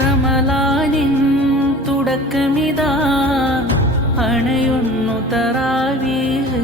റമളാനിൻ തുടക്കമിതാ അണയുന്നു തറാവീഹ്.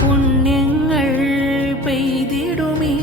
പുണ്യങ്ങൾ പെയ്തിടുമീ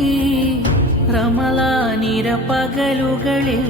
റമളാനിര പകലുകളിൽ.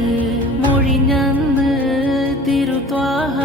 മൊഴിഞ്ഞന്ന് തിരുത്വാഹ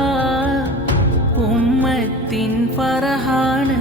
ഉമ്മത്തിൻ ഫറഹാണ്.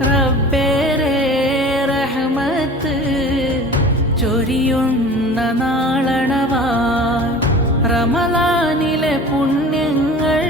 റബ്ബേറെ റഹ്മത്ത് ചൊരിയുന്ന നാളണവാ. റമളാനിലെ പുണ്യങ്ങൾ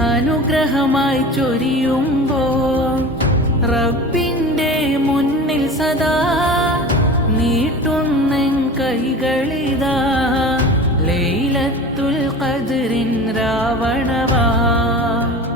അനുഗ്രഹമായി ചൊരിയുമ്പോൾ റബ്ബിന്റെ മുന്നിൽ സദാ നീട്ടുന്നെൻ കൈകളിതാ. ലൈലത്തുൽ ഖദ്റിൻ രാവണവാ.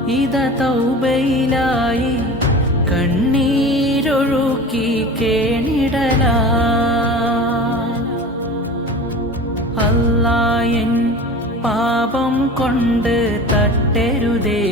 ഇത തൗബയിലായി കണ്ണീരൊഴുക്കി കേണിടലാ. അല്ലാഹൻ പാപം കൊണ്ട് തട്ടരുതേ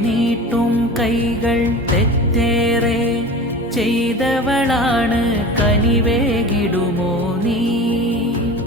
നീട്ടും കൈകൾ. തെറ്റേറെ ചെയ്തവളാണ് കനിവേകിടുമോ നീ.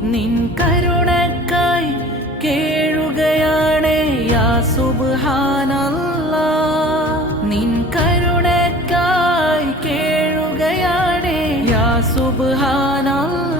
നിൻ കരുണക്കായി കേഴുകയാണ് യാ സുബ്ഹാനല്ലാഹ്. നിൻ കരുണക്കായി കേഴുകയാണ് യാ സുബ്ഹാനല്ലാഹ്.